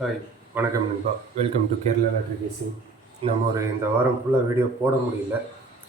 Hi, வணக்கம் நண்பா. Welcome to Kerala lottery கேசிங். இந்த வாரம் ஃபுல்லாக வீடியோ போட முடியல.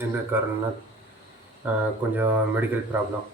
என்ன காரணம்னா கொஞ்சம் மெடிக்கல் ப்ராப்ளம்,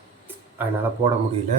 அதனால் போட முடியல.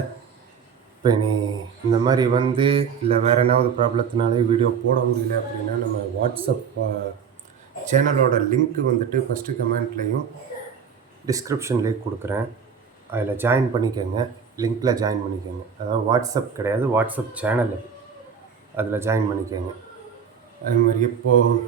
இப்போ இந்த மாதிரி இல்லை வேறு என்னாவது ப்ராப்ளத்தினாலே வீடியோ போட முடியல அப்படின்னா, நம்ம வாட்ஸ்அப் சேனலோட லிங்க்கு ஃபஸ்ட்டு கமெண்ட்லேயும் டிஸ்கிரிப்ஷன்லேயும் கொடுக்குறேன். அதில் ஜாயின் பண்ணிக்கோங்க. லிங்க்கில் ஜாயின் பண்ணிக்கோங்க. அதாவது வாட்ஸ்அப் கிடையாது, வாட்ஸ்அப் சேனல் அது. அதில் ஜாயின் பண்ணிக்கோங்க. அதுமாதிரி இப்போது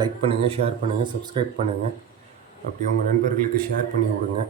லைக் பண்ணுங்கள், ஷேர் பண்ணுங்கள், சப்ஸ்கிரைப் பண்ணுங்கள். அப்படி உங்கள் நண்பர்களுக்கு ஷேர் பண்ணி விடுங்க.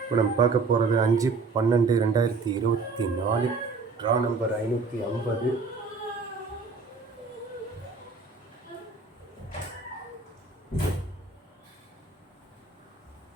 இப்போ நம்ம பார்க்க போகிறது 5/12/2024 ட்ரா நம்பர் 550.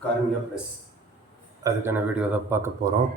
கார்மியா ப்ளஸ் அதுக்கான வீடியோ தான் பார்க்க போகிறோம்.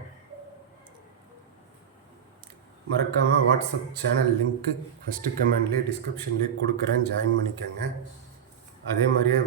மறக்காமல் வாட்ஸ்அப் சேனல் லிங்க்கு ஃபஸ்ட்டு கமெண்ட்லேயே டிஸ்கிரிப்ஷன்லேயே கொடுக்குறேன், ஜாயின் பண்ணிக்கோங்க. அதே மாதிரியே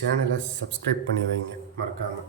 சேனலை சப்ஸ்கிரைப் பண்ணி வைங்க மறக்காமல்.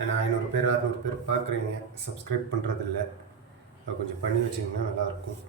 ஏன்னா 500 பேர் 600 பேர் பார்க்குறீங்க, சப்ஸ்கிரைப் பண்ணுறதில்ல. அதை கொஞ்சம் பண்ணி வச்சிங்கன்னா நல்லாயிருக்கும்.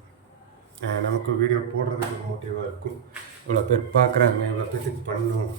நமக்கு வீடியோ போடுறதுக்கு ஒரு மோட்டிவாக இருக்கும். இவ்வளோ பேர் பார்க்குறாங்க, இவ்வளோ பேருக்கு பண்ணணும்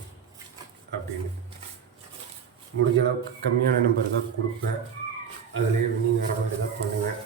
அப்படின்னு. முடிஞ்ச அளவுக்கு கம்மியான நம்பர் தான் கொடுப்பேன். அதிலே நீங்கள் வர மாதிரி தான் பண்ணுவேன்.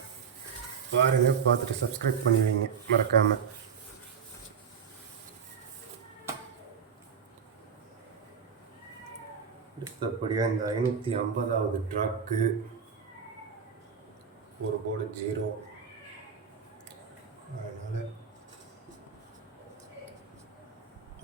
பாருங்கள், பார்த்துட்டு சப்ஸ்கிரைப் பண்ணி வைங்க மறக்காமல். அடுத்தபடியாக இந்த 550வது ட்ராக்கு ஒரு போர்டு 0. அதனால்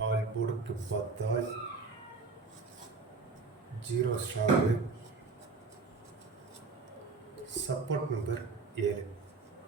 ஆல் போர்டுக்கு பார்த்தால் 0 ஸ்ட்ராங்கு. Support number 7.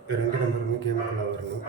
2 நம்பருமே கேமுக்குள்ளே வரணும்.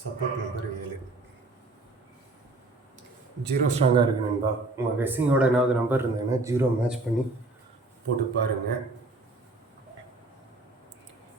Support number 7. 0 ஸ்ட்ராங்காக இருக்குது நண்பா. உங்கள் கெஸ்ஸிங்கோட ஏதாவது நம்பர் இருந்ததுன்னா 0 மேட்ச் பண்ணி போட்டு பாருங்கள்.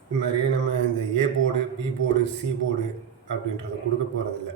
இது மாதிரியே நம்ம இந்த A board, B board, C board அப்படின்றத கொடுக்க போகிறதில்ல.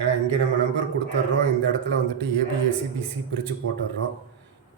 ஏன்னா இங்கே நம்ம நம்பர் கொடுத்துட்றோம். இந்த இடத்துல ஏபிஎஸ்சி பிசி பிரித்து போட்டுடுறோம்.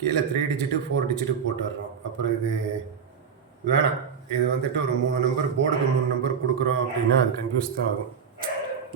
கீழே 3 டிஜிட்டு 4 டிஜிட்டு போட்டுடுறோம். அப்புறம் இது வேணாம். இது ஒரு 3 நம்பர், போர்டுக்கு 3 நம்பர் கொடுக்குறோம் அப்படின்னா அது கன்ஃபியூஸ் தான் ஆகும்.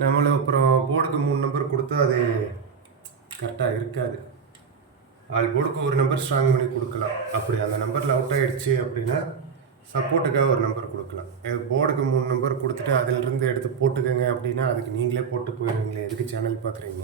நம்மளும் அப்புறம் போர்டுக்கு 3 நம்பர் கொடுத்தா அது கரெக்டாக இருக்காது. ஆல் போர்டுக்கு ஒரு நம்பர் ஸ்ட்ராங் பண்ணி கொடுக்கலாம். அப்படி அந்த நம்பரில் அவுட் ஆகிடுச்சு அப்படின்னா சப்போர்ட்டுக்காக ஒரு நம்பர் கொடுக்கலாம். போர்டுக்கு 3 நம்பர் கொடுத்துட்டு அதிலிருந்து எடுத்து போட்டுக்கோங்க அப்படின்னா அதுக்கு நீங்களே போட்டு போயிடுவீங்களே, எதுக்கு சேனல் பார்க்குறீங்க?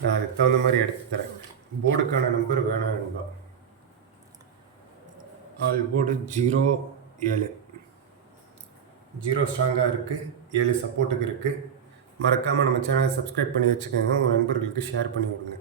நான் அதுக்கு தகுந்த மாதிரி எடுத்து தரேன். போர்டுக்கான நம்பர் வேணாம் நண்பா. All board 0 7. 0 ஸ்ட்ராங்காக இருக்குது, 7 சப்போர்ட்டுக்கு இருக்குது. மறக்காமல் நம்ம சேனலை சப்ஸ்கிரைப் பண்ணி வச்சுக்கோங்க. உங்கள் நண்பர்களுக்கு ஷேர் பண்ணி விடுங்க.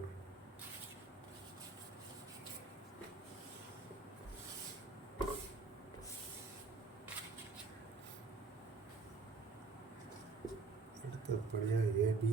அடுத்தபடியாக AB,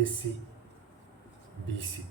AC, BC.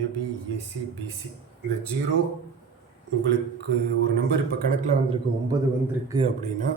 AB, AC, BC. இந்த 0 உங்களுக்கு ஒரு நம்பர் இப்போ கணக்கில் வந்திருக்கு, 9 வந்திருக்கு அப்படின்னா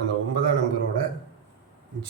அந்த 9ஆம் நம்பரோட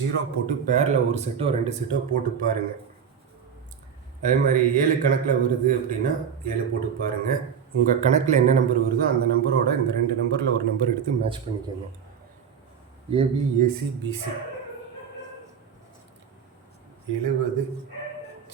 0 போட்டு பேரில் ஒரு செட்டோ 2 செட்டோ போட்டு பாருங்கள். அதே மாதிரி 7 கணக்கில் வருது அப்படின்னா 7 போட்டு பாருங்கள். உங்கள் கணக்கில் என்ன நம்பர் வருதோ அந்த நம்பரோட இந்த 2 நம்பரில் ஒரு நம்பர் எடுத்து மேட்ச் பண்ணிக்கோங்க. AB, AC, BC. 70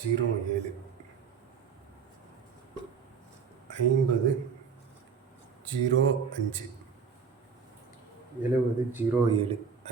07 50 05. 70 07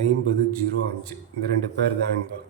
50 05. இந்த 2 பேர் தான் என்பாங்க.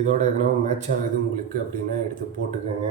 இதோட எதனா மேட்ச் ஆகுது உங்களுக்கு அப்படின்னா எடுத்து போட்டுக்கோங்க.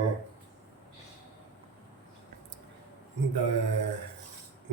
இந்த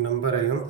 நம்பரையும்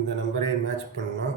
இந்த நம்பரையும் மேட்ச் பண்ணால்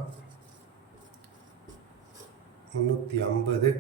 350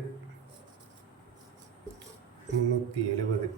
370.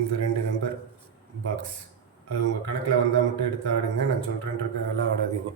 இந்த 2 நம்பர் பாக்ஸ் அது உங்கள் கணக்கில் வந்தால் மட்டும் எடுத்து ஆடுங்க. நான் சொல்கிறேன்றதுக்காக ஆடாதீங்க.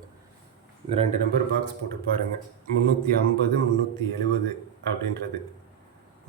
இந்த 2 நம்பர் பாக்ஸ் போட்டு பாருங்கள். 350 370 அப்படின்றது.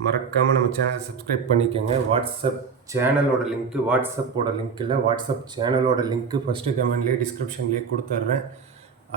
மறக்காமல் நம்ம சேனலை சப்ஸ்கிரைப் பண்ணிக்கோங்க. வாட்ஸ்அப் சேனலோட லிங்க்கு, வாட்ஸ்அப்போட லிங்க் இல்லை, வாட்ஸ்அப் சேனலோட லிங்க்கு ஃபஸ்ட்டு கமெண்ட்லேயே டிஸ்கிரிப்ஷன்லேயே கொடுத்துட்றேன்.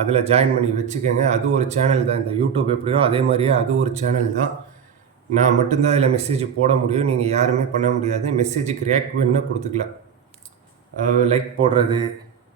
அதில் ஜாயின் பண்ணி வச்சுக்கோங்க. அது ஒரு சேனல் தான். இந்த யூடியூப் எப்படியோ அதே மாதிரியே அது ஒரு சேனல் தான். நான் மட்டும்தான் இதில் மெசேஜ் போட முடியும், நீங்கள் யாருமே பண்ண முடியாது. மெசேஜுக்கு ரியாக்ட் வேணுன்னா கொடுத்துக்கலாம். லைக் போடுறது,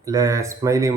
இல்லை ஸ்மைலி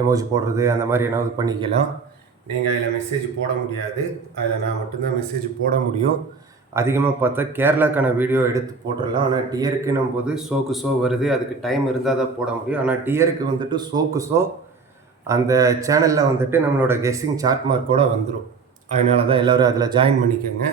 எமோஜி போடுறது அந்த மாதிரி ஏதாவது பண்ணிக்கலாம். நீங்கள் அதில் மெசேஜ் போட முடியாது. அதில் நான் மட்டும்தான் மெசேஜ் போட முடியும். அதிகமாக பார்த்தா கேரளாக்கான வீடியோ எடுத்து போட்டுடலாம். ஆனால் டியருக்குன்னும் போது ஷோக்கு ஷோ வருது. அதுக்கு டைம் இருந்தால் தான் போட முடியும். ஆனால் டியருக்கு வந்துட்டு ஷோக்கு ஷோ அந்த சேனலில் வந்துட்டு நம்மளோட கெஸ்ஸிங் சார்ட் மார்க்கோடு வந்துடும். அதனால தான் எல்லோரும் அதில் ஜாயின் பண்ணிக்கோங்க.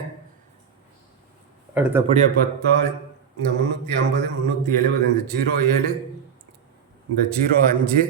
அடுத்தபடியாக பார்த்தா இந்த 350 370 இந்த 07 இந்த 05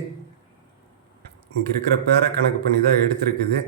இங்கே இருக்கிற பேரை கணக்கு பண்ணி தான் எடுத்துருக்குது.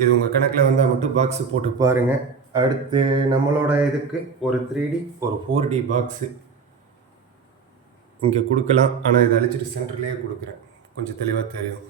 இது உங்கள் கணக்கில் வந்தால் மட்டும் பாக்ஸு போட்டு பாருங்கள். அடுத்து நம்மளோட இதுக்கு ஒரு 3D ஒரு 4D பாக்ஸு இங்கே கொடுக்கலாம். ஆனால் இதை அழிச்சிட்டு சென்டர்லேயே கொடுக்குறேன், கொஞ்சம் தெளிவாக தெரியும்.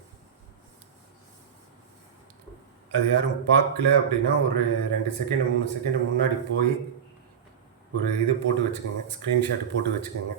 அது யாரும் பார்க்கல அப்படின்னா ஒரு 2 செகண்ட் 3 செகண்ட் முன்னாடி போய் ஒரு இது போட்டு வச்சுக்கோங்க, ஸ்க்ரீன்ஷாட் போட்டு வச்சுக்கோங்க.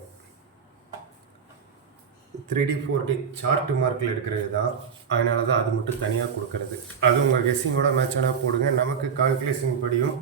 3D 4D சார்ட் மார்க்கில் எடுக்கிறது தான். அதனால தான் அது மட்டும் தனியாக கொடுக்கறது. அது உங்கள் கெஸ்ஸிங்கோட மேட்சானாக போடுங்க. நமக்கு கால்குலேஷன் படியும்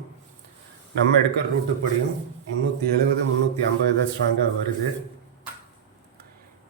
நம்ம எடுக்கிற ரூட்டு படியும் 370 350 தான் ஸ்ட்ராங்காக வருது.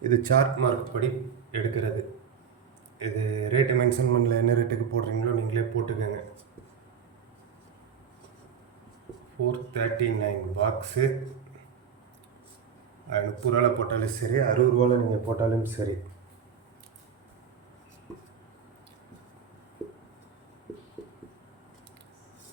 இது சார்ட் மார்க் படி எடுக்கிறது. இது ரேட்டு மென்ஷன் பண்ணல, என்ன ரேட்டுக்கு போடுறீங்களோ நீங்களே போட்டுக்கோங்க. 439 பாக்ஸு. 30 ரூபாவில் போட்டாலும் சரி, 60 ரூபாவில் நீங்கள் போட்டாலும் சரி.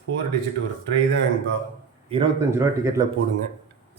ஃபோர் டிஜிட் ஒரு ட்ரை தான் என்பா. 25 ரூபா டிக்கெட்டில் போடுங்க.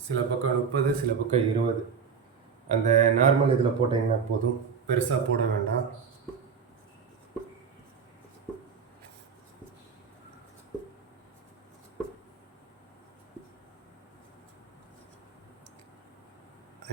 சில பக்கம் 30, சில பக்கம் 20. அந்த நார்மல் இதில் போட்டிங்கன்னா போதும், பெருசாக போட வேண்டாம்.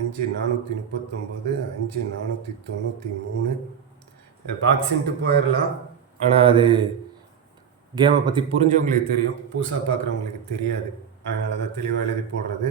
அஞ்சு 439 5 493 பாக்ஸின்ட்டு போயிடலாம். ஆனால் அது கேமை பற்றி புரிஞ்சவங்களுக்கு தெரியும், புதுசாக பார்க்குறவங்களுக்கு தெரியாது. அதனால தான் தெளிவாக எழுதி போடுறது.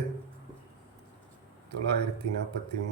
943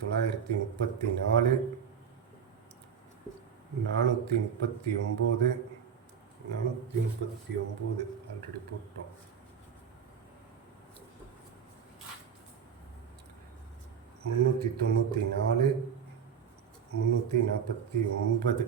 934 439 439 ஆல்ரெடி போட்டோம். 394 349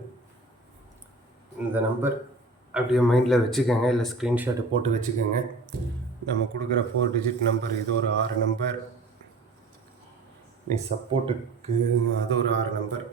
இந்த நம்பர் அப்படியே மைண்டில் வச்சுக்கோங்க, இல்லை ஸ்க்ரீன்ஷாட்டை போட்டு வச்சுக்கோங்க. நம்ம கொடுக்குற 4 டிஜிட் நம்பர் இது ஒரு 6 நம்பர். நீ சப்போர்ட்டுக்கு அது ஒரு 6 நம்பர்.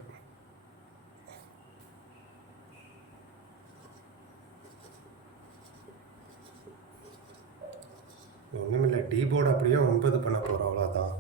ஒன்றுமில்லை, டீபோர்டு அப்படியே 9 பண்ண போகிறோம், அவ்வளோதான்.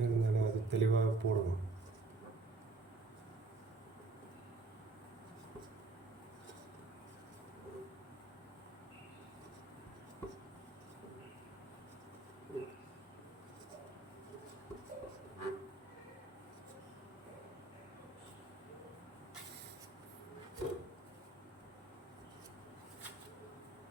இருந்தாலும் அது தெளிவாக போடுவோம்.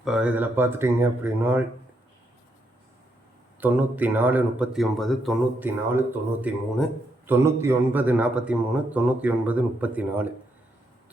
இப்போ இதில் பார்த்துட்டிங்க அப்படின்னா 94 39 94 93 99 43 99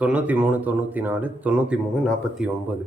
34 93 94 93 49.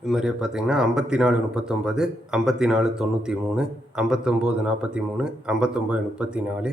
இது மாதிரியே பார்த்தீங்கன்னா 54 39 54 93 59 43 59 34 53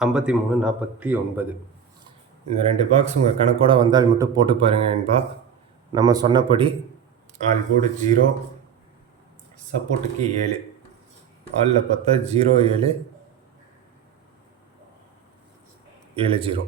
94 53 49. இந்த 2 பாக்ஸ் உங்கள் கணக்கோடு வந்தால் மட்டும் போட்டு பாருங்கள் என்பா. நம்ம சொன்னபடி ஆல் போர்டு 0, சப்போர்ட்டுக்கு 7, ஆலில் பார்த்தா 07 70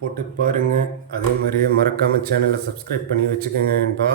போட்டு பாருங்கள். அதே மாதிரியே மறக்காமல் சேனலை சப்ஸ்கிரைப் பண்ணி வச்சுக்கோங்க என்பா.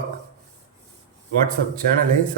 வாட்ஸ்அப் சேனலையும்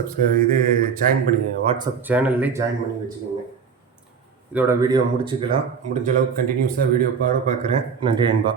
ஜாயின் பண்ணிக்கோங்க. வாட்ஸ்அப் சேனல்லையும் ஜாயின் பண்ணி வச்சுக்கோங்க. இதோட வீடியோ முடிச்சுக்கலாம். முடிஞ்ச அளவுக்கு கண்டினியூஸாக வீடியோ பார்க்குறேன். நன்றி என்பா.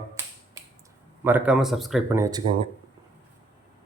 மறக்காமல் சப்ஸ்கிரைப் பண்ணி வச்சுக்கோங்க.